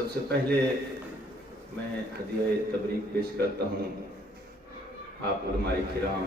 سب سے پہلے میں ہدیہ تبریک پیش کرتا ہوں آپ علماء کرام،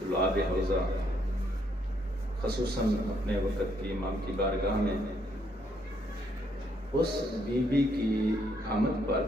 طلاب حوزہ، خصوصاً اپنے وقت کی امام کی بارگاہ میں اس بی بی کی آمد پر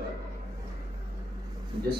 جس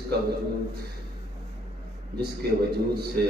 کے وجود سے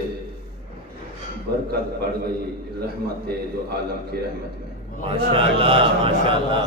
برکت پڑ گئی رحمت دو عالم کی رحمت میں۔ ماشاءاللہ ماشاءاللہ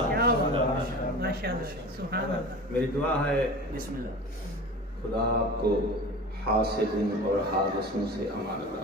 ماشاءاللہ سبحان اللہ۔ میری دعا ہے بسم اللہ، خدا آپ کو حاسدوں اور حادثوں سے امان عطا۔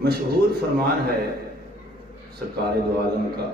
مشہور فرمان ہے سرکار دو عالم کا،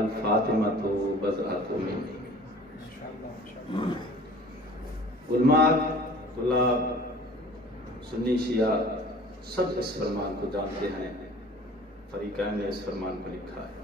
الفاطمہ تو بضعۃ منی۔ علماء، طلاب، سنی شیعہ سب اس فرمان کو جانتے ہیں، فریقین نے اس فرمان کو لکھا ہے۔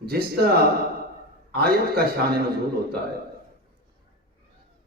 جس طرح آیت کا شان نزول ہوتا ہے،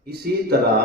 اسی طرح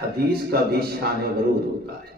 حدیث کا بھی شان ورود ہوتا ہے۔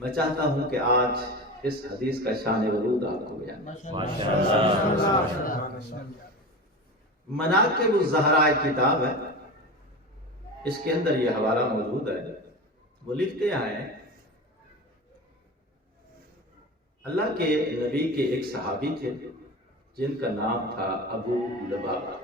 میں چاہتا ہوں کہ آج اس حدیث کا شان ورود آپ کو بیان مناقب الزہراء کتاب ہے، اس کے اندر یہ حوالہ موجود ہے۔ وہ لکھتے ہیں اللہ کے نبی کے ایک صحابی تھے جن کا نام تھا ابو لبابہ۔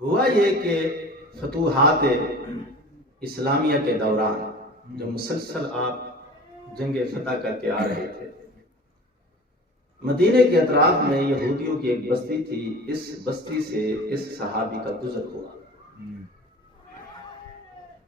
ہوا یہ کہ فتوحات اسلامیہ کے دوران جو مسلسل آپ جنگ فتح کر کے آ رہے تھے، مدینے کے اطراف میں یہودیوں کی ایک بستی تھی، اس بستی سے اس صحابی کا گزر ہوا۔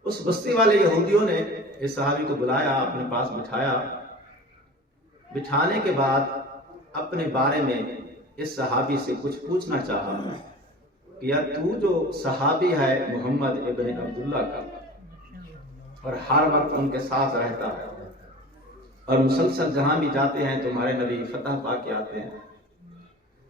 اس بستی والے یہودیوں نے اس صحابی کو بلایا، اپنے پاس بٹھایا۔ بٹھانے کے بعد اپنے بارے میں اس صحابی سے کچھ پوچھنا چاہا کہ یار تو جو صحابی ہے محمد ابن عبداللہ کا، اور ہر وقت ان کے ساتھ رہتا ہے اور مسلسل جہاں بھی جاتے ہیں تمہارے نبی فتح پا کے آتے ہیں،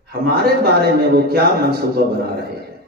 ہمارے بارے میں وہ کیا منصوبہ بنا رہے ہیں؟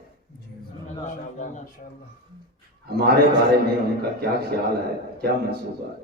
ہمارے بارے میں ان کا کیا خیال ہے، کیا منصوبہ ہے؟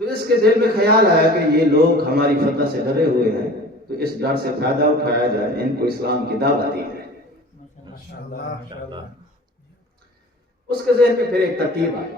تو اس کے دل میں خیال آیا کہ یہ لوگ ہماری فتح سے ڈرے ہوئے ہیں، تو اس ڈر سے فائدہ اٹھایا جائے، ان کو اسلام کی دعوت دی ہے۔ اس کے ذہن میں پھر ایک ترتیب آئی۔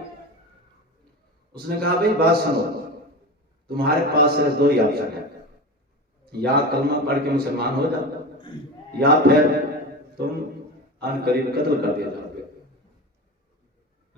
اس نے کہا بھئی بات سنو، تمہارے پاس صرف دو ہی آپشن ہے، یا کلمہ پڑھ کے مسلمان ہو جاتا، یا پھر تم ان قریب قتل کر دیا جاؤ گے۔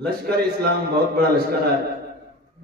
لشکر اسلام بہت بڑا لشکر ہے،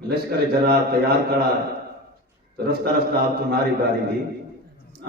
لشکر جرار تیار کرا ہے، تو رفتہ رفتہ اب تمہاری باری بھی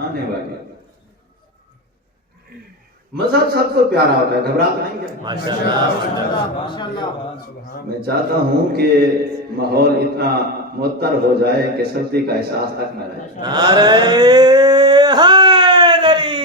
آنے والی ہے۔ مذہب سب کو پیارا ہوتا ہے، گھبراہٹ نہیں ہے۔ میں چاہتا ہوں کہ ماحول اتنا معطر ہو جائے کہ سردی کا احساس تک نہ رہے۔ نعرہ حیدری،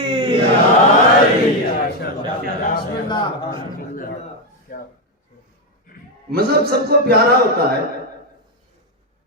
مذہب سب کو پیارا ہوتا ہے۔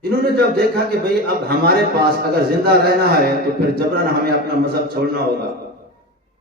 انہوں نے جب دیکھا کہ بھئی اب ہمارے پاس اگر زندہ رہنا ہے تو پھر جبراً ہمیں اپنا مذہب چھوڑنا ہوگا،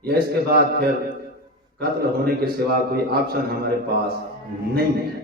یا اس کے بعد پھر قتل ہونے کے سوا کوئی آپشن ہمارے پاس نہیں ہے۔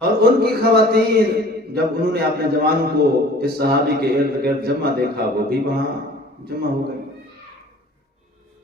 اور ان کی خواتین جب انہوں نے اپنے جوانوں کو اس صحابی کے ارد گرد جمع دیکھا، وہ بھی وہاں جمع ہو گئی،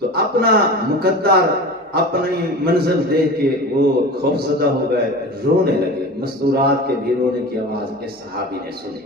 تو اپنا مقدر، اپنی منزل دیکھ کے وہ خوفزدہ ہو گئے، رونے لگے۔ مستورات کے بھی رونے کی آواز اس صحابی نے سنی۔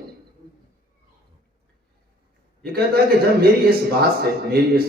یہ کہتا ہے کہ جب میری اس بات سے، میری اس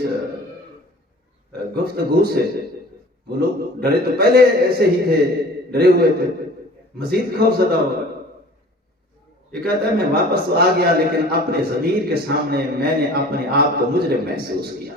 گفتگو سے وہ لوگ ڈرے، تو پہلے ایسے ہی تھے، ڈرے ہوئے تھے، مزید خوفزدہ ہو گئے۔ یہ کہتا ہے میں واپس تو آ گیا، لیکن اپنے ضمیر کے سامنے میں نے اپنے آپ کو مجرم محسوس کیا۔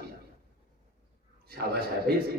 شاباش ہے بھائی، اس کی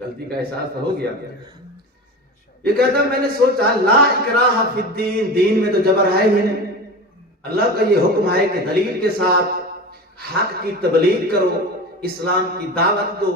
غلطی کا احساس تو ہو گیا۔ یہ کہتا ہے میں نے سوچا لا اکراہ فی الدین، دین میں تو جبر ہے ہی نہیں۔ اللہ کا یہ حکم ہے کہ دلیل کے ساتھ حق کی تبلیغ کرو، اسلام کی دعوت دو،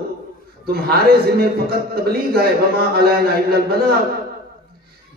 تمہارے ذمہ فقط تبلیغ ہے، وما علینا الا البلاغ۔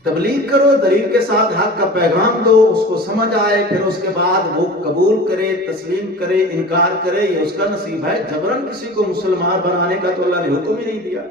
تبلیغ کرو، دلیل کے ساتھ حق کا پیغام دو، اس کو سمجھ آئے، پھر اس کے بعد وہ قبول کرے، تسلیم کرے، انکار کرے، یہ اس کا نصیب ہے۔ جبرن کسی کو مسلمان بنانے کا تو اللہ نے حکم ہی نہیں دیا۔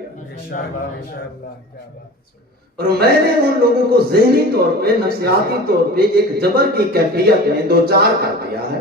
اور میں نے ان لوگوں کو ذہنی طور پہ، نفسیاتی طور پہ ایک جبر کی کیفیت میں دو چار کر دیا ہے۔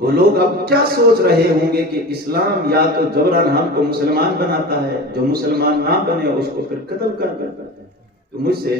وہ لوگ اب کیا سوچ رہے ہوں گے کہ اسلام یا تو جبرن ہم کو مسلمان بناتا ہے، جو مسلمان نہ بنے اس کو پھر قتل کر دیتا ہے۔ تو مجھ سے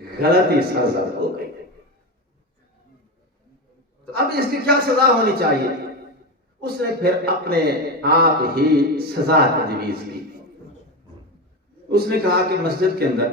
غلطی سرزد ہو گئی۔ تو اب اس کی کیا سزا ہونی چاہیے؟ اس نے پھر اپنے آپ ہی سزا تجویز کی۔ اس نے کہا کہ مسجد کے اندر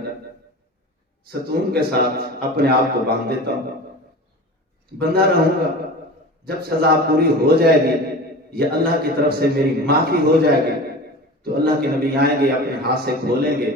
ستون کے ساتھ اپنے آپ کو باندھ دیتا ہوں، بندہ رہوں گا، جب سزا پوری ہو جائے گی یا اللہ کی طرف سے میری معافی ہو جائے گی تو اللہ کے نبی آئیں گے، اپنے ہاتھ سے کھولیں گے۔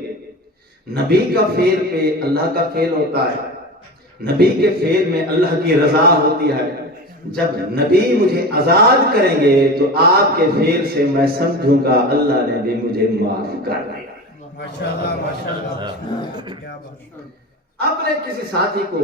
نبی کا فعل پہ اللہ کا فعل ہوتا ہے، نبی کے فعل میں اللہ کی رضا ہوتی ہے۔ جب نبی مجھے آزاد کریں گے تو آپ کے فعل سے میں سمجھوں گا اللہ نے بھی مجھے معاف کر دیا۔ اپنے کسی ساتھی کو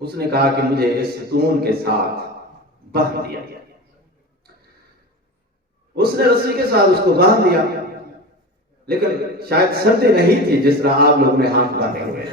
اس نے کہا کہ مجھے اس ستون کے ساتھ باندھ دیا۔ اس نے رسی کے ساتھ اس کو باندھ دیا، لیکن شاید سردی نہیں تھی جس طرح آپ لوگوں نے ہاتھ باندھے ہوئے،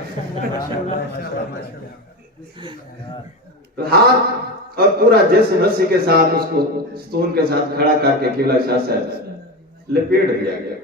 تو ہاتھ اور پورا جسم رسی کے ساتھ اس کو ستون کے ساتھ کھڑا کر کے قبلہ شاہ صاحب لپیٹ دیا گیا۔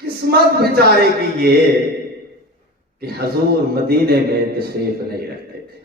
قسمت بیچارے کی یہ کہ حضور مدینے میں تشریف نہیں رکھتے تھے،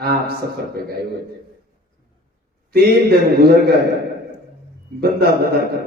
آپ سفر پہ گئے ہوئے تھے، 3 دن گزر گئے، بندہ بتا کر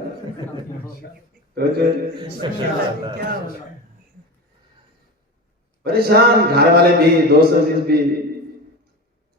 پریشان، گھر والے بھی، دوست عزیز بھی،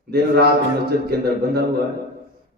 دن رات مسجد کے اندر بندہ ہوا ہے،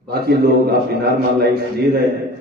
باقی لوگ اپنی نارمل لائف جی رہے ہیں۔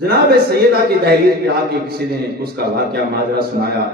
جناب سیدہ کی دہلیز پہ آ کے کسی نے اس کا واقعہ ماجرا سنایا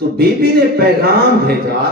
تو بی بی نے پیغام بھیجا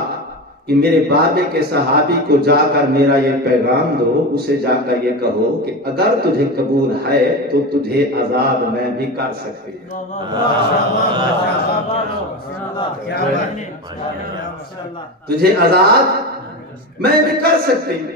کہ میرے بابے کے صحابی کو جا کر میرا یہ پیغام دو، اسے جا کر یہ کہو کہ اگر تجھے قبول ہے تو تجھے آزاد میں بھی کر سکتی ہوں۔ تجھے آزاد میں بھی کر سکتی ہوں۔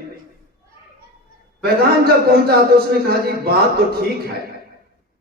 پیغام جب پہنچا تو اس نے کہا جی بات تو ٹھیک ہے،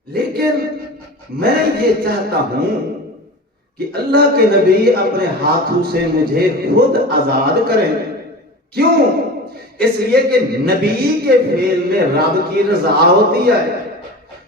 لیکن میں یہ چاہتا ہوں کہ اللہ کے نبی اپنے ہاتھوں سے مجھے خود آزاد کریں۔ کیوں؟ اس لیے کہ نبی کے فعل میں رب کی رضا ہوتی ہے۔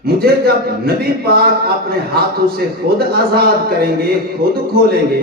مجھے جب نبی پاک اپنے ہاتھوں سے خود آزاد کریں گے، خود کھولیں گے،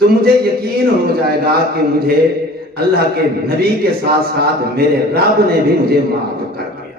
تو مجھے یقین ہو جائے گا کہ مجھے اللہ کے نبی کے ساتھ ساتھ میرے رب نے بھی مجھے معاف کر دیا۔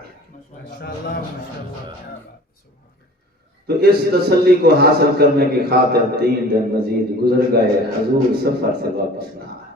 تو اس تسلی کو حاصل کرنے کی خاطر 3 دن مزید گزر گئے، حضور سفر سے واپس نہ آئے۔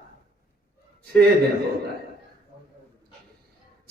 6 دن ہو گئے۔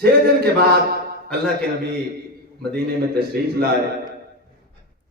6 دن کے بعد اللہ کے نبی مدینے میں تشریف لائے،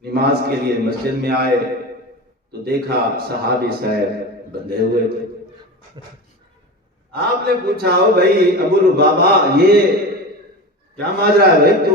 نماز کے لیے مسجد میں آئے تو دیکھا صحابی صاحب بندھے ہوئے تھے۔ آپ نے پوچھا ہو بھائی ابو لبابہ یہ کیا ماجرا ہے بھائی، تو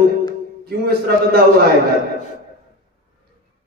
کیوں اس طرح بندھا ہوا ہے گھر؟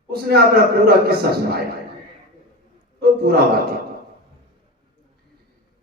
اس نے اپنا پورا قصہ سنایا، وہ پورا واقعہ۔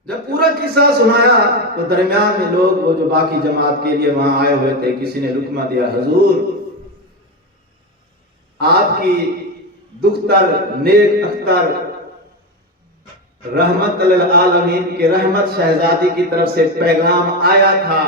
جب پورا قصہ سنایا تو درمیان میں لوگ وہ جو باقی جماعت کے لیے وہاں آئے ہوئے تھے، کسی نے لقمہ دیا، حضور آپ کی دختر نیک اختر رحمت للعالمین کے رحمت شہزادی کی طرف سے پیغام آیا تھا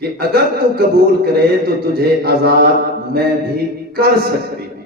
کہ اگر تو قبول کرے تو تجھے آزاد میں بھی کر سکتی ہوں۔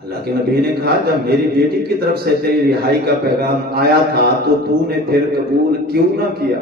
اللہ کے نبی نے کہا جب میری بیٹی کی طرف سے تیری رہائی کا پیغام آیا تھا تو نے پھر قبول کیوں نہ کیا؟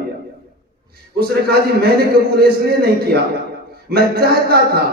اس نے کہا جی میں نے قبول اس لیے نہیں کیا، میں چاہتا تھا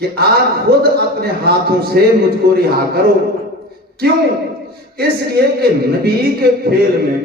کہ آپ خود اپنے ہاتھوں سے مجھ کو رہا کرو۔ کیوں؟ اس لیے کہ نبی کے فعل میں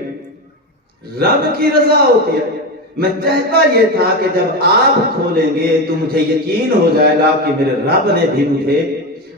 رب کی رضا ہوتی ہے۔ میں چاہتا یہ تھا کہ جب آپ کھولیں گے تو مجھے یقین ہو جائے گا کہ میرے رب نے بھی مجھے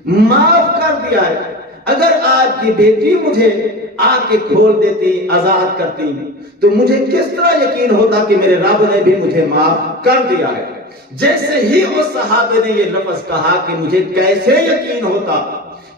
معاف کر دیا ہے۔ اگر آپ کی بیٹی مجھے آ کے کھول دیتی، آزاد کرتی، تو مجھے کس طرح یقین ہوتا کہ میرے رب نے بھی مجھے معاف کر دیا ہے؟ جیسے ہی اس صحابے نے یہ لفظ کہا کہ مجھے کیسے یقین ہوتا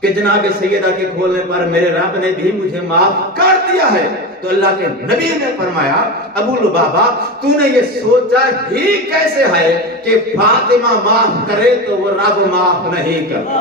کہ جناب سیدہ کے کھولنے پر میرے رب نے بھی مجھے معاف کر دیا ہے، تو اللہ کے نبی نے فرمایا ابو لبابہ تو نے یہ سوچا ہی کیسے ہے کہ فاطمہ معاف کرے تو وہ رب معاف نہیں کرتا؟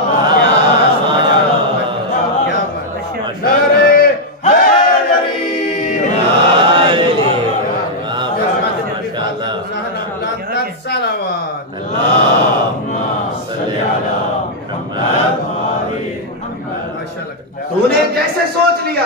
تو نے کیسے سوچ لیا؟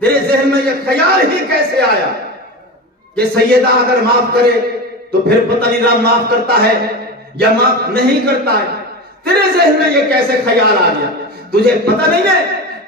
تیرے ذہن میں یہ خیال ہی کیسے آیا کہ سیدہ اگر معاف کرے تو پھر پتہ نہیں رب معاف کرتا ہے یا معاف نہیں کرتا ہے؟ تیرے ذہن میں یہ کیسے خیال آ گیا؟ تجھے پتہ نہیں ہے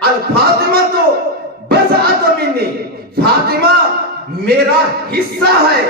الفاطمہ تو بضعۃ منی، فاطمہ میرا حصہ ہے،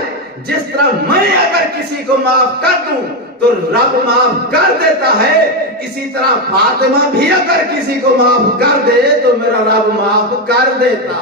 جس طرح میں اگر کسی کو معاف کر دوں تو رب معاف کر دیتا ہے، اسی طرح فاطمہ بھی اگر کسی کو معاف کر دے تو میرا رب معاف کر دیتا۔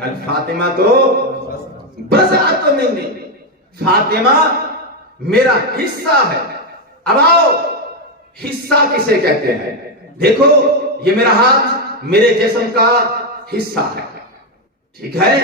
الفاطمہ تو بضعۃ منی، فاطمہ میرا حصہ ہے۔ اب آؤ حصہ کسے کہتے ہیں؟ دیکھو یہ میرا ہاتھ میرے جسم کا حصہ ہے، ٹھیک ہے؟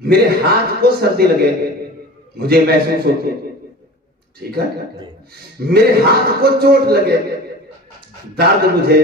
میرے ہاتھ کو سردی لگے مجھے محسوس ہوتی ہے، ٹھیک ہے؟ میرے ہاتھ کو چوٹ لگے درد مجھے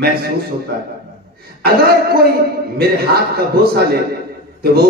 محسوس ہوتا ہے۔ اگر کوئی میرے ہاتھ کا بوسہ لے تو وہ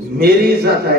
میری عزت ہے،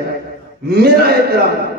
میرا احترام ہے۔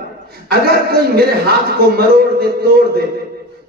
اگر کوئی میرے ہاتھ کو مروڑ دے توڑ دے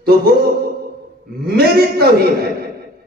تو وہ میری توہین ہے،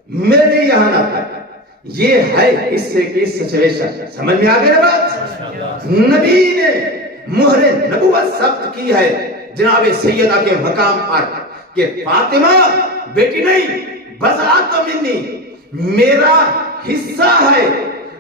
میری اہانت ہے۔ یہ ہے حصے کی سچویشن، سمجھ میں آگے بات؟ نبی نے مہر نبوت ثبت کی ہے جناب سیدہ کے مقام پر کہ فاطمہ بیٹی نہیں، بضعۃ منی میرا حصہ ہے،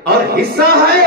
اور حصہ ہے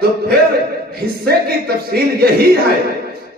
تو پھر حصے کی تفصیل یہی ہے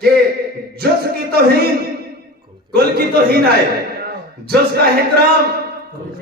کہ جز کی توہین کل کی توہین ہے، جز کا احترام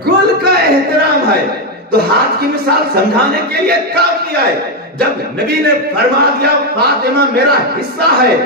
کل کا احترام ہے۔ تو ہاتھ کی مثال سمجھانے کے لیے کافی ہے۔ جب نبی نے فرما دیا فاطمہ میرا حصہ ہے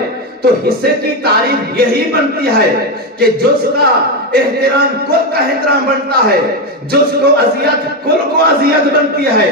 تو حصے کی تعریف یہی بنتی ہے کہ جز کا احترام کل کا احترام بنتا ہے، جز کو اذیت کل کو اذیت بنتی ہے،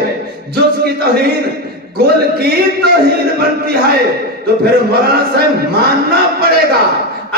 جز کی توہین کل کی توہین بنتی ہے۔ تو پھر مولانا صاحب ماننا پڑے گا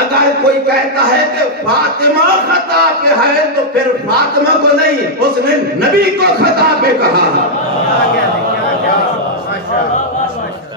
اگر کوئی کہتا ہے کہ فاطمہ خطا پہ ہے تو پھر فاطمہ کو نہیں، اس نے نبی کو خطا پہ کہا۔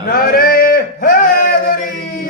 نعرہ حیدری،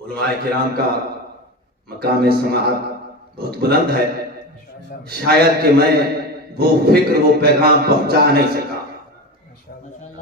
علماء کرام کا مقام سماعت بہت بلند ہے، شاید کہ میں وہ فکر وہ پیغام پہنچا نہیں سکا،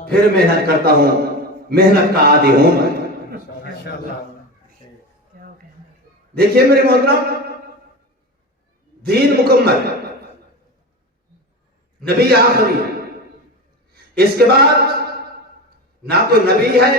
پھر محنت کرتا ہوں، محنت کا عادی ہوں میں۔ دیکھیے میرے محترم، دین مکمل ہے، نبی آخری ہے، اس کے بعد نہ کوئی نبی ہے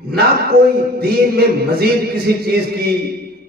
نہ کوئی دین میں مزید کسی چیز کی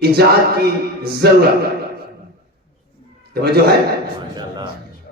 ایجاد کی ضرورت ہے۔ توجہ ہے؟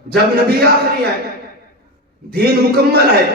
جب نبی آخری ہے، دین مکمل ہے،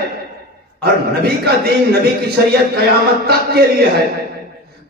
اور نبی کا دین، نبی کی شریعت قیامت تک کے لیے ہے،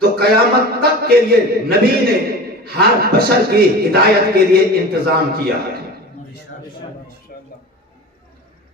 تو قیامت تک کے لیے نبی نے ہر بشر کی ہدایت کے لیے انتظام کیا ہے۔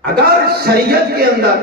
اگر شریعت کے اندر،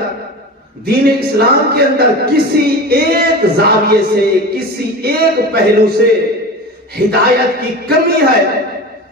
دین اسلام کے اندر کسی ایک زاویے سے، کسی ایک پہلو سے ہدایت کی کمی ہے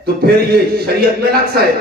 تو پھر یہ شریعت میں نقص ہے،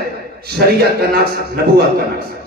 شریعت کا نقص نبوت کا نقص ہے۔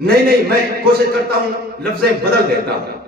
نہیں میں کوشش کرتا ہوں لفظیں بدل دیتا ہوں۔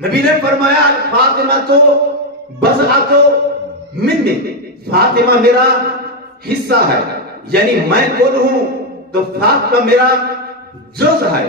نبی نے فرمایا فاطمہ تو بضعۃ منی، فاطمہ میرا حصہ ہے، یعنی میں کل ہوں تو فاطمہ میرا جز ہے،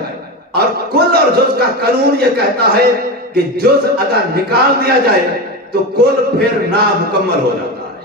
اور کل اور جز کا قانون یہ کہتا ہے کہ جز اگر نکال دیا جائے تو کل پھر نامکمل ہو جاتا ہے۔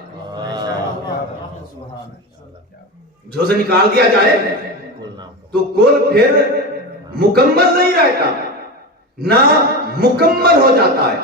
جز نکال دیا جائے تو کل پھر مکمل نہیں رہتا۔ نہ مکمل ہو جاتا ہے۔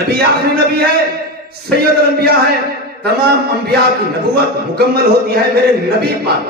نبی آخری نبی ہے، سید الانبیاء ہے، تمام انبیاء کی نبوت مکمل ہوتی ہے میرے نبی پر۔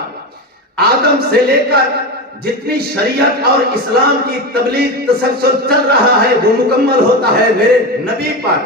آدم سے لے کر جتنی شریعت اور اسلام کی تبلیغ تسلسل چل رہا ہے وہ مکمل ہوتا ہے میرے نبی پر۔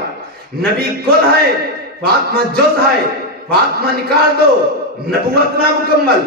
نبی کل ہے، فاطمہ جز ہے، فاطمہ نکال دو، نبوت نامکمل،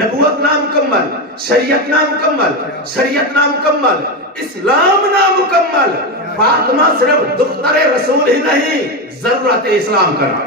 نبوت نامکمل، شریعت نامکمل، شریعت نامکمل، اسلام نامکمل۔ فاطمہ صرف دختر رسول ہی نہیں، ضرورت اسلام کرنا۔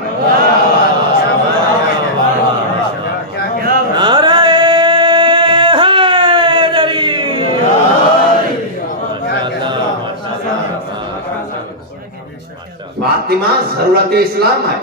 فاطمہ ضرورت اسلام ہے۔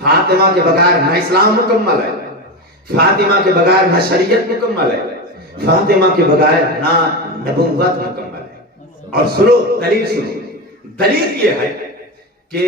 فاطمہ کے بغیر نہ اسلام مکمل ہے، فاطمہ کے بغیر نہ شریعت مکمل ہے، فاطمہ کے بغیر نہ نبوت مکمل ہے۔ اور سنو دلیل، سنو دلیل یہ ہے کہ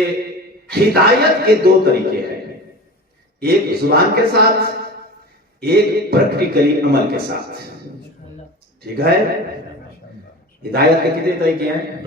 ہدایت کے دو طریقے ہیں، ایک زبان کے ساتھ، ایک پریکٹیکلی عمل کے ساتھ۔ ٹھیک ہے؟ ہدایت کے کتنے طریقے ہیں؟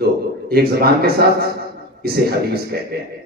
دو۔ ایک زبان کے ساتھ، اسے حدیث کہتے ہیں،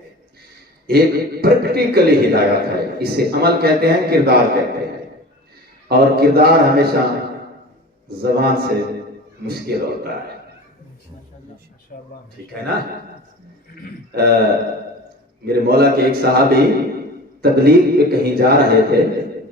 ایک پریکٹیکلی ہدایت ہے، اسے عمل کہتے ہیں، کردار کہتے ہیں۔ اور کردار ہمیشہ زبان سے مشکل ہوتا ہے، ٹھیک ہے نا؟ میرے مولا کے ایک صحابی تبلیغ پہ کہیں جا رہے تھے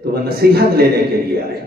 تو وہ نصیحت لینے کے لیے آئے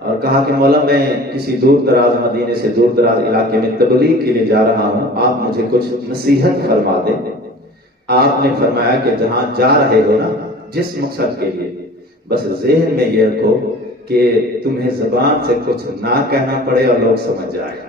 اور کہا کہ مولا میں کسی دور دراز مدینے سے دور دراز علاقے میں تبلیغ کے لیے جا رہا ہوں، آپ مجھے کچھ نصیحت فرما دیں۔ آپ نے فرمایا کہ جہاں جا رہے ہو نا، جس مقصد کے لیے، بس ذہن میں یہ رکھو کہ تمہیں زبان سے کچھ نہ کہنا پڑے اور لوگ سمجھ جائیں۔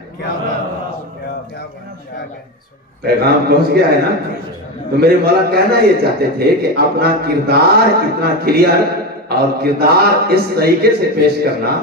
پیغام پہنچ گیا ہے نا؟ تو میرے مولا کہنا یہ چاہتے تھے کہ اپنا کردار اتنا کلیئر اور کردار اس طریقے سے پیش کرنا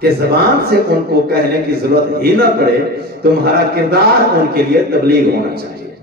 کہ زبان سے ان کو کہنے کی ضرورت ہی نہ پڑے، تمہارا کردار ان کے لیے تبلیغ ہونا چاہیے۔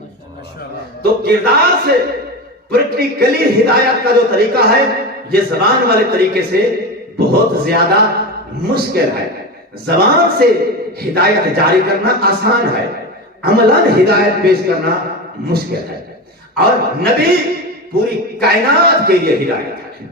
تو کردار سے پریکٹیکلی ہدایت کا جو طریقہ ہے یہ زبان والے طریقے سے بہت زیادہ مشکل ہے۔ زبان سے ہدایت جاری کرنا آسان ہے، عملاً ہدایت پیش کرنا مشکل ہے۔ اور نبی پوری کائنات کے لیے ہدایت ہے،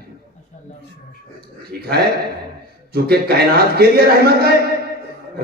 ٹھیک ہے؟ چونکہ کائنات کے لیے رحمت ہے،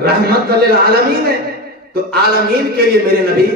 رحمت للعالمین ہے، تو عالمین کے لیے میرے نبی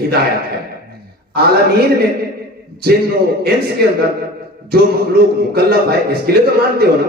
ہدایت ہے۔ عالمین میں جن و انس کے اندر جو مخلوق مکلف ہے، اس کے لیے تو مانتے ہو نا؟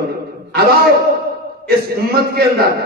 اب آؤ اس امت کے اندر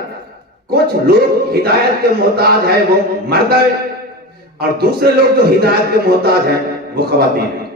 کچھ لوگ ہدایت کے محتاج ہیں، وہ مرد ہیں، اور دوسرے لوگ جو ہدایت کے محتاج ہیں وہ خواتین ہیں۔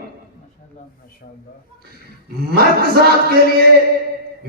مرد ذات کے لیے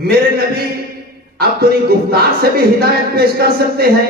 میرے نبی اپنی گفتار سے بھی ہدایت پیش کر سکتے ہیں،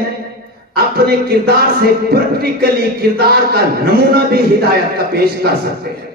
اپنے کردار سے پریکٹیکلی کردار کا نمونہ بھی ہدایت کا پیش کر سکتے ہیں۔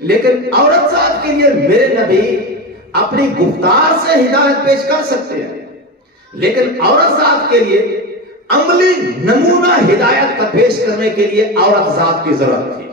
لیکن عورت ذات کے لیے میرے نبی اپنی گفتار سے ہدایت پیش کر سکتے ہیں، لیکن عورت ذات کے لیے عملی نمونہ ہدایت کا پیش کرنے کے لیے عورت ذات کی ضرورت تھی۔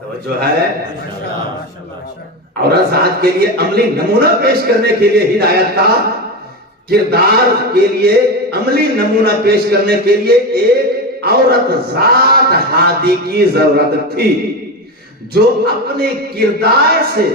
توجہ ہے؟ عورت ذات کے لیے عملی نمونہ پیش کرنے کے لیے ہدایت کا، کردار کے لیے عملی نمونہ پیش کرنے کے لیے ایک عورت ذات ہادی کی ضرورت تھی، جو اپنے کردار سے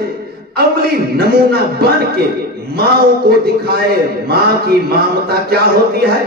عملی نمونہ بن کے ماں کو دکھائے ماں کی ممتا کیا ہوتی ہے،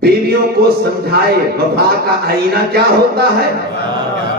بیویوں کو سمجھائے وفا کا آئینہ کیا ہوتا ہے،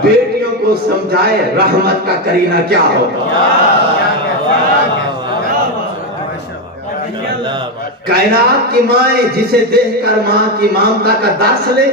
بیٹیوں کو سمجھائے رحمت کا کرینہ کیا ہوتا ہے۔ کائنات کی مائیں جسے دیکھ کر ماں کی ممتا کا درس لے،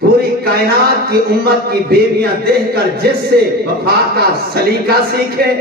پوری کائنات کی امت کی بیویاں دیکھ کر جس سے وفا کا سلیقہ سیکھے،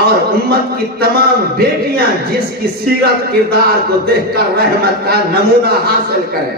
اور امت کی تمام بیٹیاں جس کی سیرت کردار کو دیکھ کر رحمت کا نمونہ حاصل کریں۔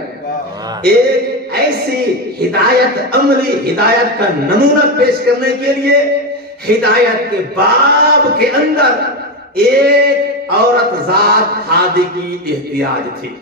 ایک ایسی ہدایت، عملی ہدایت کا نمونہ پیش کرنے کے لیے ہدایت کے باب کے اندر ایک عورت ذات ہادی کی احتیاج تھی۔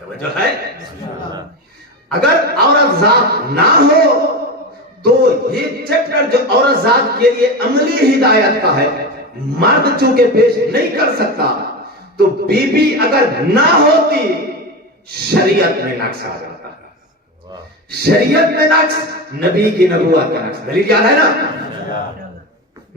توجہ ہے؟ اگر عورت ذات نہ ہو تو یہ چیپٹر جو عورت ذات کے لیے عملی ہدایت کا ہے مرد چونکہ پیش نہیں کر سکتا تو بی بی اگر نہ ہوتی شریعت میں نقص آ جاتا ہے. شریعت میں نقص نبی کی نبوت کا نقص. دلیل یاد ہے نا؟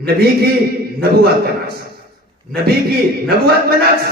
نبی کی نبوت کا نقص, نبی کی نبوت میں نقص,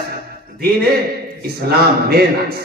دین اسلام میں نقص.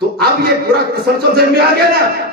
تو اب یہ پورا تسلسل ذہن میں آ گیا نا.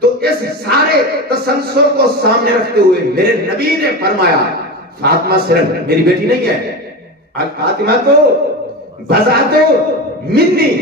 تو اس سارے تسلسل کو سامنے رکھتے ہوئے میرے نبی نے فرمایا فاطمہ صرف میری بیٹی نہیں ہے, فاطمہ تو بذات منی,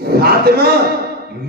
فاطمہ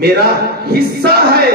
میرا حصہ ہے.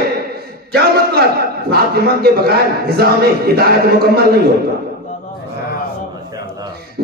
کیا مطلب؟ فاطمہ کے بغیر نظام ہدایت مکمل نہیں ہوتا,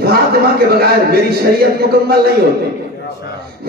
فاطمہ کے بغیر میری شریعت مکمل نہیں ہوتی,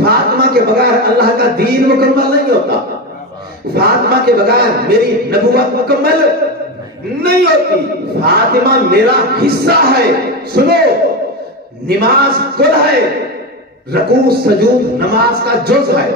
فاطمہ کے بغیر اللہ کا دین مکمل نہیں ہوتا, فاطمہ کے بغیر میری نبوت مکمل نہیں ہوتی. فاطمہ میرا حصہ ہے. سنو, نماز کل ہے, رکوع سجود نماز کا جز ہے.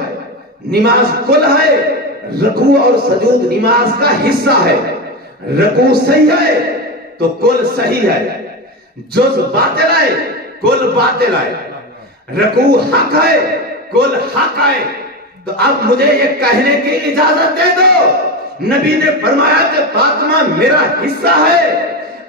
نماز کل ہے, رکوع اور سجود نماز کا حصہ ہے. رکوع صحیح ہے تو کل صحیح ہے, جز باطل ہے کل باطل ہے. رکوع حق ہے کل حق ہے. تو اب مجھے یہ کہنے کی اجازت دے دو, نبی نے فرمایا کہ فاطمہ میرا حصہ ہے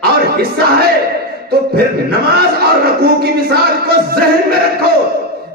اور حصہ ہے تو پھر نماز اور رکوع کی مثال کو ذہن میں رکھو.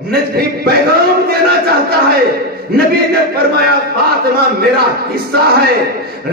نجفی پیغام دینا چاہتا ہے. نبی نے فرمایا فاطمہ میرا حصہ ہے,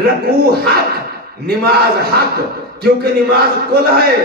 رکوع حق, نماز حق, کیونکہ نماز کل ہے,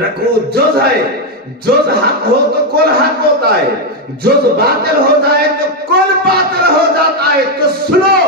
رکوع جز ہے. جز حق ہو تو کل حق ہوتا ہے, جز باطل ہو جائے تو کل باطل ہو جاتا ہے. تو سنو,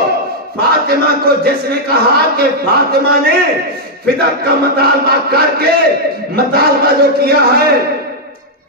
فاطمہ کو جس نے کہا کہ فاطمہ نے فدق کا مطالبہ کر کے مطالبہ جو کیا ہے,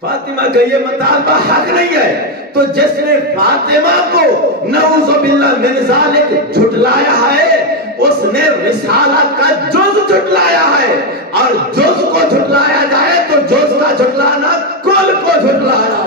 فاطمہ کا یہ مطالبہ حق نہیں ہے. تو جس نے فاطمہ کو نعوذ باللہ من ذالک جھٹلایا ہے اس نے رسالت کا جز جھٹلایا ہے, اور جز کو جھٹلایا جائے تو جز کا جھٹلانا کل کو جھٹلانا.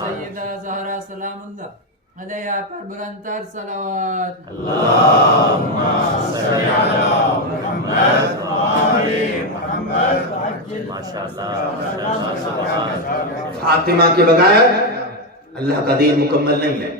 سیدہ زہرا سلام اللہ علیہا پر بلندتر صلوات. اللہم صلی علی محمد وآل محمد. فاطمہ کے بغیر اللہ کا دین مکمل نہیں ہے,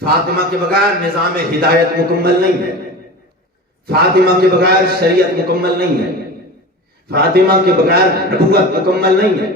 فاطمہ کے بغیر نظام ہدایت مکمل نہیں ہے, فاطمہ کے بغیر شریعت مکمل نہیں ہے, فاطمہ کے بغیر نبوت مکمل نہیں ہے.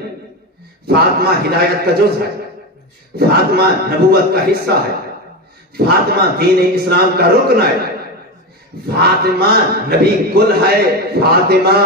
فاطمہ ہدایت کا جز ہے, فاطمہ نبوت کا حصہ ہے, فاطمہ دین اسلام کا رکن ہے, فاطمہ نبی کل ہے, فاطمہ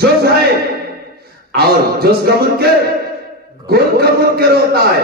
جز ہے, اور جز کا منکر کل کا منکر ہوتا ہے.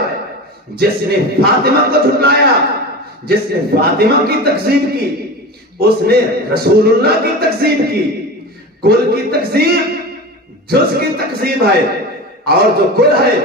جس نے فاطمہ کو جھٹلایا, جس نے فاطمہ کی تکذیب کی, اس نے رسول اللہ کی تکذیب کی. کل کی تکذیب جز کی تکذیب ہے, اور جو کل ہے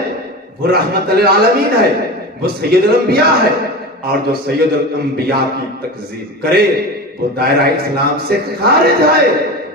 وہ رحمت للعالمین ہے, وہ سید الانبیاء ہے, اور جو سید الانبیاء کی تکذیب کرے وہ دائرہ اسلام سے خارج ہے,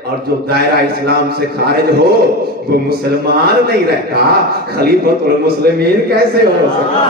اور جو دائرہ اسلام سے خارج ہو وہ مسلمان نہیں رہتا. خلیفۃ المسلمین کیسے ہو سکتا؟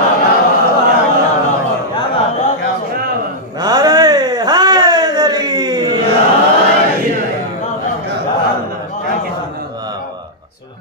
نعرہ حیدری.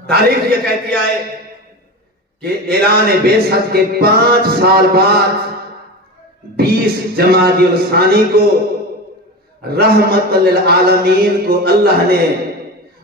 تاریخ یہ کہتی ہے کہ اعلان بعثت کے 5 سال بعد 20 جمادی الثانی کو رحمت للعالمین کو اللہ نے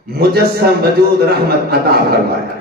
مجسم وجود رحمت عطا فرمایا.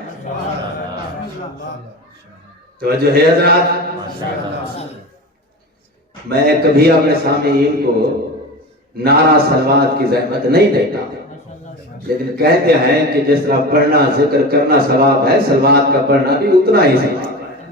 توجہ ہے حضرات, میں کبھی اپنے سامعین کو نعرہ صلوات کی زحمت نہیں دیتا, لیکن کہتے ہیں کہ جس طرح پڑھنا ذکر کرنا ثواب ہے, صلوات کا پڑھنا بھی اتنا ہی ثواب ہے.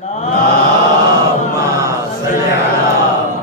اللہم صلی علی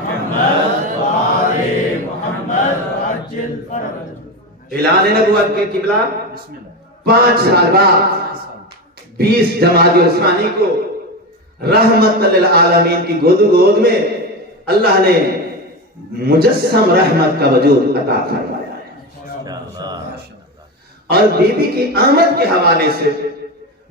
محمد وآل محمد عجل فرج. اعلان نبوت کے قبلہ 5 سال بعد 20 جمادی الثانی کو رحمت للعالمین کی گود میں اللہ نے مجسم رحمت کا وجود عطا فرمایا ہے. اور بی بی کی آمد کے حوالے سے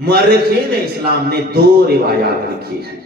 مورخین اسلام نے 2 روایات لکھی ہیں.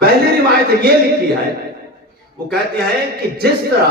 پہلی روایت یہ لکھی ہے, وہ کہتے ہیں کہ جس طرح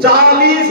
40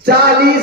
40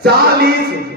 40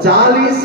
40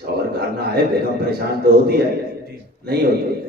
شوہر گھر نہ آئے بیگم پریشان تو ہوتی ہے, نہیں ہوتی ہے.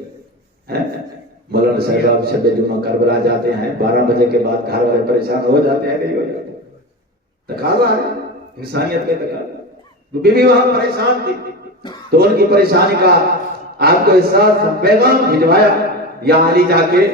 مولانا صاحب شب جمعہ کربلا جاتے ہیں, 12 بجے کے بعد گھر والے پریشان ہو جاتے ہیں, نہیں ہو جاتے. تقاضا ہے انسانیت کے تقاضا. تو بیوی وہاں پریشان تھی تو ان کی پریشانی کا آپ کو احساس پیغام بھجوایا, یا علی جا کے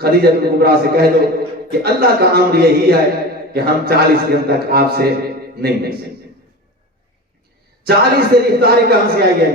خدیجہ کبریٰ سے کہہ دو کہ اللہ کا امر یہی ہے کہ ہم 40 دن تک آپ سے نہیں مل سکتے. 40 دن افطاری کہاں سے آئی ہے؟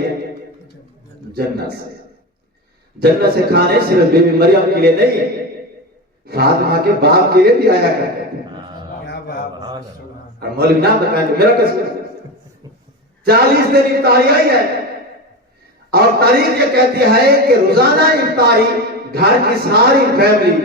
جنت سے. جنت سے کھانے صرف بی بی مریم کے لیے نہیں, فاطمہ کے باپ کے لیے بھی آیا کرتے تھے. اور مولوی نام بتائیں کہ میرا قسم 40 دن افطاری آئی ہے. اور تاریخ یہ کہتی ہے کہ روزانہ افطاری گھر کی ساری فیملی,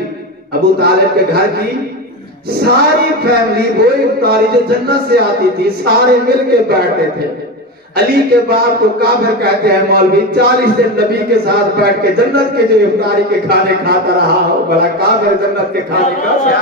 ابو طالب کے گھر کی ساری فیملی وہ افطاری جو جنت سے آتی تھی سارے مل کے بیٹھتے تھے. علی کے باپ کو کافر کہتے ہیں مولوی, 40 دن نبی کے ساتھ بیٹھ کے جنت کے جو افطاری کے کھانے کھاتا رہا ہو, بڑا کافر جنت کے کھانے کا. کیا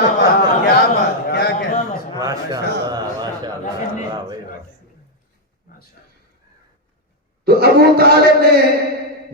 بات, کیا کہتے ہیں, ماشاءاللہ. تو ابو طالب نے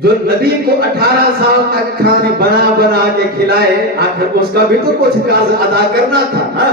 جو نبی کو 18 سال تک کھانے بنا بنا کے کھلائے, آخر اس کا بھی تو کچھ قرض ادا کرنا تھا نا.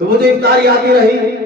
تو وہ جو افطاری آتی رہی,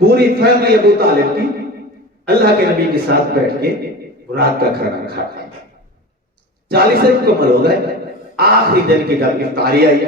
پوری فیملی ابو طالب کی اللہ کے نبی کے ساتھ بیٹھ کے رات کا کھانا کھاتے ہیں. 40 دن مکمل ہو گئے. آخری دن کی جب افطاری آئی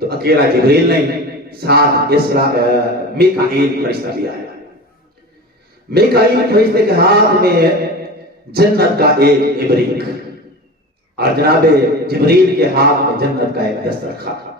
تو اکیلا جبریل نہیں, ساتھ میکائیل فرشتہ بھی آیا. میکائیل فرشتے کے ہاتھ میں جنت کا ایک ابریق, اور جناب جبریل کے ہاتھ میں جنت کا ایک دسترخوان.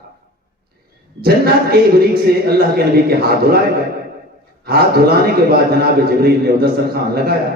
جنت کے ابریق سے اللہ کے نبی کے ہاتھ دھلائے گئے. ہاتھ دھلانے کے بعد جناب جبریل نے وہ دسترخوان لگایا.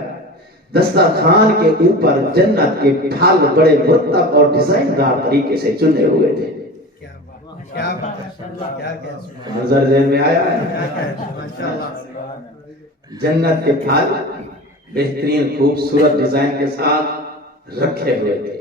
دسترخوان کے اوپر جنت کے پھل بڑے مرتب اور ڈیزائن دار طریقے سے چنے ہوئے تھے. منظر ذہن میں آیا ہے؟ جنت کے پھل بہترین خوبصورت ڈیزائن کے ساتھ رکھے ہوئے تھے.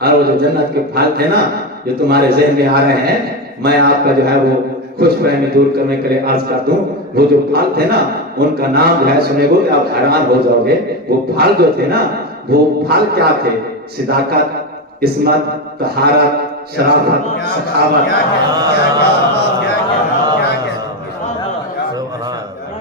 اور وہ جو جنت کے پھل تھے نا جو تمہارے ذہن میں آ رہے ہیں, میں آپ کا جو ہے وہ خوش فہمی دور کرنے کے لیے عرض کر دوں, وہ جو پھل تھے نا ان کا نام جو ہے سنے گو کہ آپ حیران ہو جاؤ گے. وہ پھل جو تھے نا وہ پھل کیا تھے؟ صداقت, عصمت, طہارت, شرافت, سخاوت.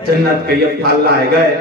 جنت کے یہ پھل لائے گئے.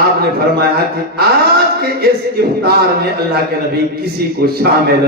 آپ نے فرمایا کہ آج کے اس افطار میں اللہ کے نبی کسی کو شامل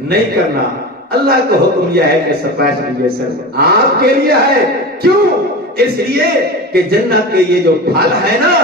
نہیں کرنا. اللہ کا حکم یہ ہے کہ اسپیشلی یہ صرف آپ کے لیے ہے. کیوں؟ اس لیے کہ جنت کے یہ جو پھل ہے نا,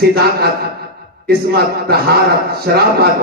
صداقت, عصمت, طہارت, شرافت,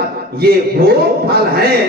یہ وہ پھل ہیں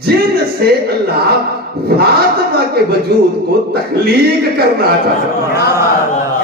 جن سے اللہ فاطمہ کے وجود کو تخلیق کرنا چاہتا ہے.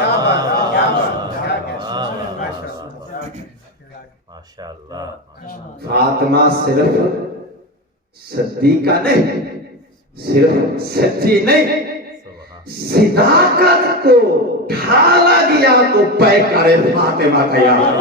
فاطمہ صرف صدیقہ نہیں, صرف سچی نہیں, صداقت کو ڈھالا گیا تو پیکر فاطمہ کا یاد.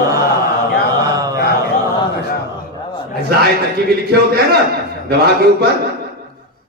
اجزائے ترکیبی لکھے ہوتے ہیں نا گواہ کے اوپر,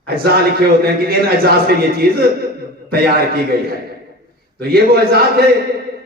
اجزاء لکھے ہوتے ہیں کہ ان اجزاء سے یہ چیز تیار کی گئی ہے. تو یہ وہ اجزاء تھے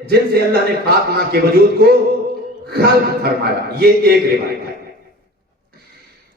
جن سے اللہ نے فاطمہ کے وجود کو خلق فرمایا. یہ ایک روایت ہے.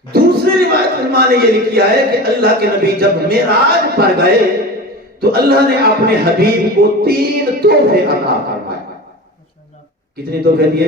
دوسری روایت علماء نے یہ لکھا ہے کہ اللہ کے نبی جب معراج پر گئے تو اللہ نے اپنے حبیب کو 3 تحفے عطا فرمائے. کتنے تحفے دیے؟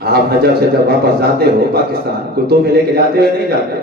آپ نجف سے جب واپس جاتے ہو پاکستان, کوئی تحفے لے کے جاتے ہو نہیں جاتے؟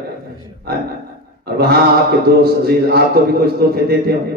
اور وہاں آپ کے دوست عزیز آپ کو بھی کچھ تحفے دیتے ہوں.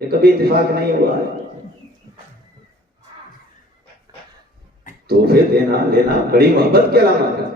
یہ کبھی اتفاق نہیں ہوا ہے. تحفے دینا لینا بڑی محبت کے علامت ہے.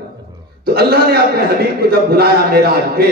تو اللہ نے اپنے حبیب کو جب بلایا معراج پہ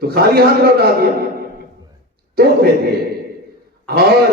تو خالی ہاتھ لوٹا دیا, تحفے دیے. اور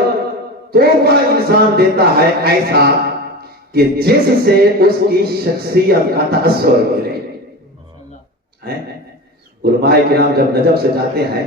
تحفہ انسان دیتا ہے ایسا کہ جس سے اس کی شخصیت کا تاثر ملے. علماء کرام جب نجف سے جاتے ہیں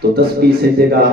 تو تسبیح سے جگہ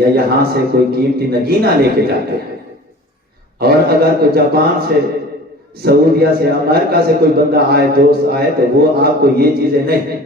یا یہاں سے کوئی قیمتی نگینہ لے کے جاتے ہیں. اور اگر کوئی جاپان سے, سعودیہ سے, امریکہ سے کوئی بندہ آئے, دوست آئے, تو وہ آپ کو یہ چیزیں نہیں,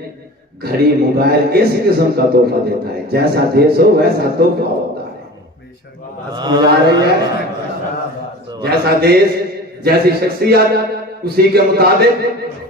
گھڑی, موبائل, اس قسم کا تحفہ دیتا ہے. جیسا دیش ہو ویسا تحفہ ہوتا ہے. سمجھ آ رہی ہے؟ جیسا دیش جیسی شخصیت اسی کے مطابق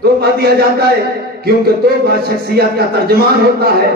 تحفہ دیا جاتا ہے، کیونکہ تحفہ شخصیت کا ترجمان ہوتا ہے،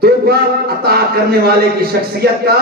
تحفہ عطا کرنے والے کی شخصیت کا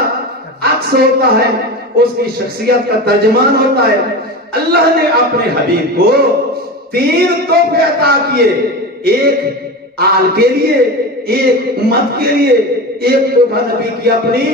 عکس ہوتا ہے، اس کی شخصیت کا ترجمان ہوتا ہے۔ اللہ نے اپنے حبیب کو 3 تحفے عطا کیے، ایک آل کے لیے، ایک امت کے لیے، ایک تحفہ نبی کی اپنی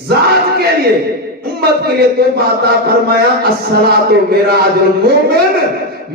ذات کے لیے، امت کے لیے تحفہ عطا فرمایا الصلاۃ معراج المومن،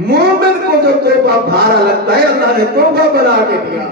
مومن کو جو تحفہ بھارا لگتا ہے اللہ نے تحفہ بنا کے دیا۔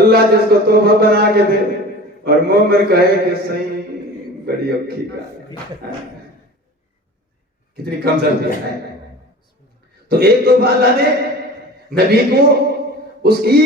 اللہ جس کو تحفہ بنا کے دے اور مومن کہے کہ صحیح بڑی اکھی کا کتنی کم ضرورت ہے۔ تو ایک تحفہ اللہ نے نبی کو اس کی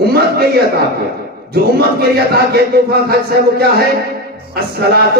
امت کے لیے عطا کیا، جو امت کے لیے عطا کیا تحفہ خاص ہے وہ کیا ہے؟ الصلاۃ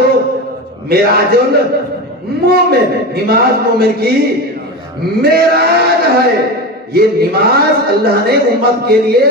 معراج المومن، نماز مومن کی معراج ہے۔ یہ نماز اللہ نے امت کے لیے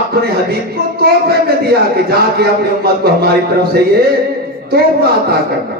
اپنے حبیب کو تحفے میں دیا کہ جا کے اپنی امت کو ہماری طرف سے یہ تحفہ عطا کرنا۔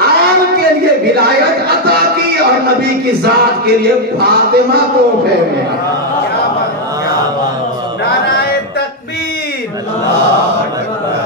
آپ کے لیے ولایت عطا کی اور نبی کی ذات کے لیے فاطمہ تحفے میں۔ نعرہ تکبیر،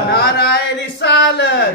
نعرہ رسالت،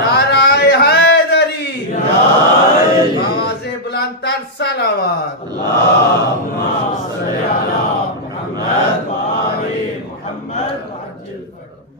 نعرہ حیدری، آواز بلند تر صلوات۔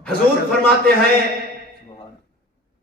حضور فرماتے ہیں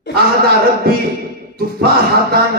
اہدا ربی تفاحتن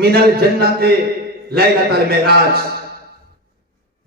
من الجنت لیلۃ المعراج،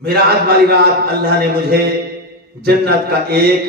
معراج والی رات اللہ نے مجھے جنت کا ایک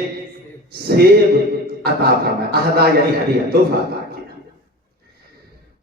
سیب عطا فرمایا، اہدا یعنی ہدیہ، تحفہ عطا کیا،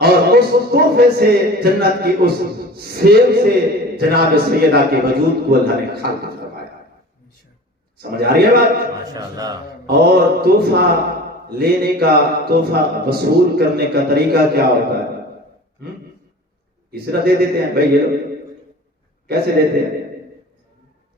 اور اس تحفے سے جنت کی اس سیب سے جناب سیدہ کے وجود کو اللہ نے خلق فرمایا۔ سمجھ آ رہی ہے بات؟ ماشاءاللہ۔ اور تحفہ لینے کا، تحفہ وصول کرنے کا طریقہ کیا ہوتا ہے؟ اس طرح دے دیتے ہیں بھائی، یہ لوگ کیسے دیتے ہیں؟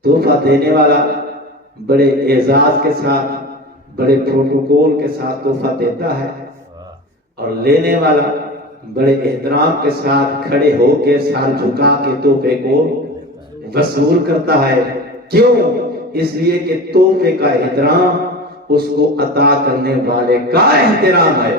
تحفہ دینے والا بڑے اعزاز کے ساتھ، بڑے پروٹوکول کے ساتھ تحفہ دیتا ہے، اور لینے والا بڑے احترام کے ساتھ کھڑے ہو کے سر جھکا کے تحفے کو وصول کرتا ہے۔ کیوں؟ اس لیے کہ تحفے کا احترام اس کو عطا کرنے والے کا احترام ہے۔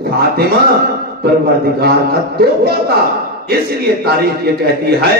فاطمہ پروردگار کا تحفہ تھا، اس لیے تاریخ یہ کہتی ہے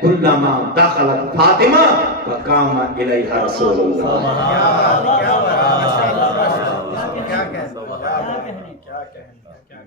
کلما دخلت فاطمہ فقام الیہا رسول اللہ۔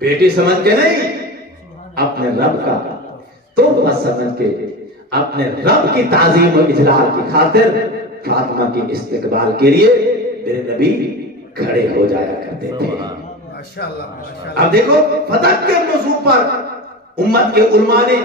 بیٹی سمجھ کے نہیں، اپنے رب کا تحفہ سمجھ کے، اپنے رب کی تعظیم و اجلال کی خاطر فاطمہ کی استقبال کے لیے میرے نبی کھڑے ہو جایا کرتے تھے۔ اب دیکھو فتح کے موضوع پر امت کے علماء نے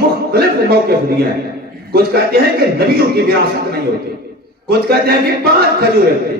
مختلف موقف دیے ہیں۔ کچھ کہتے ہیں کہ نبیوں کی وراثت نہیں ہوتی، کچھ کہتے ہیں کہ 5 کھجوریں تھیں،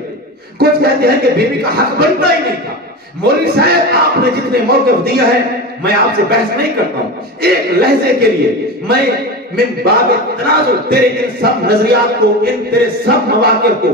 کچھ کہتے ہیں کہ بیوی کا حق بنتا ہی نہیں تھا۔ مولوی صاحب آپ نے جتنے موقف دیا ہے میں آپ سے بحث نہیں کرتا ہوں، ایک لحظے کے لیے میں من باب تنازل تیرے ان سب نظریات کو، ان تیرے سب مواقف کو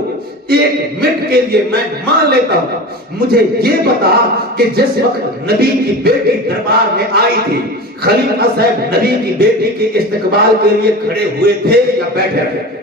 ایک منٹ کے لیے میں مان لیتا ہوں۔ مجھے یہ بتا کہ جس وقت نبی کی بیٹی دربار میں آئی تھی، خلیفہ صاحب نبی کی بیٹی کے استقبال کے لیے کھڑے ہوئے تھے یا بیٹھے رہے تھے؟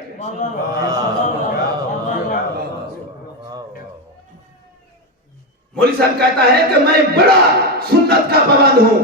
مولوی صاحب کہتا ہے کہ میں بڑا سنت کا پابند ہوں،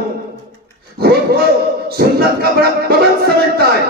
خود کو سنت کا بڑا پابند سمجھتا ہے،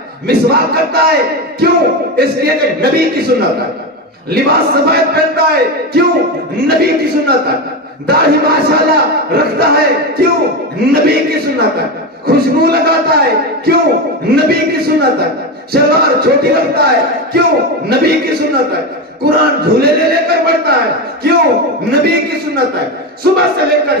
مسواک کرتا ہے، کیوں؟ اس لیے کہ نبی کی سنت ہے، لباس سفید پہنتا ہے، کیوں؟ نبی کی سنت ہے، داڑھی ماشاءاللہ رکھتا ہے، کیوں؟ نبی کی سنت ہے، خوشبو لگاتا ہے، کیوں؟ نبی کی سنت ہے، شلوار چھوٹی رکھتا ہے، کیوں؟ نبی کی سنت ہے، قرآن جھولے لے کر پڑھتا ہے، کیوں؟ نبی کی سنت ہے، صبح سے لے کر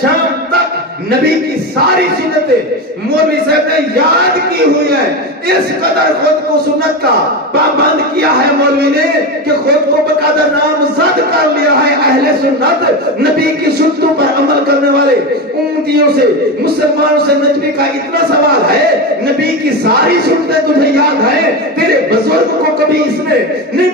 شام تک نبی کی ساری سنتیں مولوی صاحب نے یاد کی ہوئی ہیں۔ اس قدر خود کو سنت کا پابند کیا ہے مولوی نے کہ خود کو بقدر نامزد کر لیا ہے اہل سنت۔ نبی کی سنتوں پر عمل کرنے والے امتیوں سے، مسلمانوں سے نجمی کا اتنا سوال ہے، نبی کی ساری سنتیں تجھے یاد ہیں؟ تیرے بزرگ کو کبھی اس نے نہیں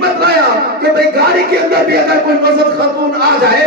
بتلایا کہ بھئی گاڑی کے اندر بھی اگر کوئی نوزائیدہ خاتون آ جائے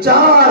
4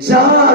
4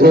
2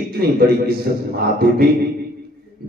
اتنی بڑی عزت ماں بیوی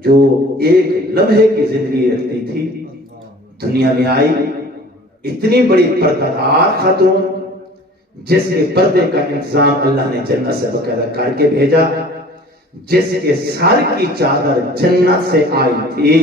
جو ایک لمحے کی زندگی رکھتی تھی، دنیا میں آئی اتنی بڑی پردہ خاتون جس کے پردے کا انتظام اللہ نے جنت سے باقاعدہ کر کے بھیجا، جس کے سر کی چادر جنت سے آئی تھی،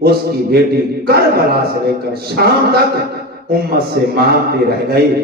اس کی بیٹی کربلا سے لے کر شام تک امت سے مانگتی رہ گئی،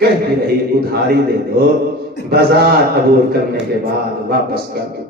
کہتی رہی ادھاری دے دو، بازار قبول کرنے کے بعد واپس کر دو۔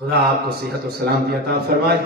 خدا آپ کو صحت و سلامتی عطا فرمائے۔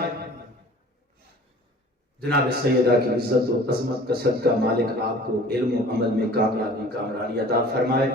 جناب سیدہ کی عزت و عظمت کا صدقہ مالک آپ کو علم و عمل میں کامیابی کامرانی عطا فرمائے۔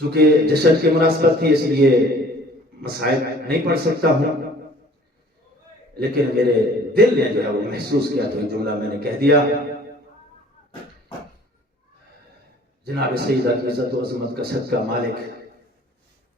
چونکہ جشن کی مناسبت تھی اس لیے مسائل نہیں پڑھ سکتا ہوں، لیکن میرے دل نے جو ہے وہ محسوس کیا تو یہ جملہ میں نے کہہ دیا۔ جناب سیدہ کی عزت و عظمت کا صدقہ مالک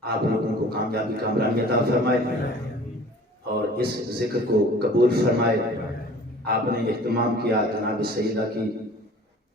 آپ لوگوں کو کامیابی کامرانی عطا فرمائے اور اس ذکر کو قبول فرمائے۔ آپ نے اہتمام کیا جناب سیدہ کی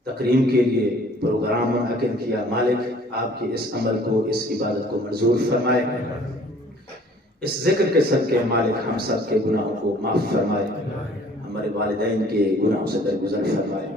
تکریم کے لیے، پروگرام منعقد کیا، مالک آپ کے اس عمل کو، اس عبادت کو منظور فرمائے۔ اس ذکر کے صدقے مالک ہم سب کے گناہوں کو معاف فرمائے، ہمارے والدین کے گناہوں سے درگزر فرمائے،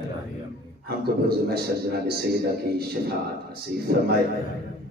ہم کو بروز محشر جناب سیدہ کی شفاعت نصیب فرمائے۔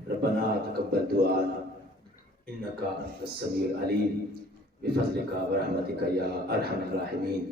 ربنا تقبل دعانا انکا انت السمیع العلیم بفضلک ورحمتک یا ارحم الراحمین۔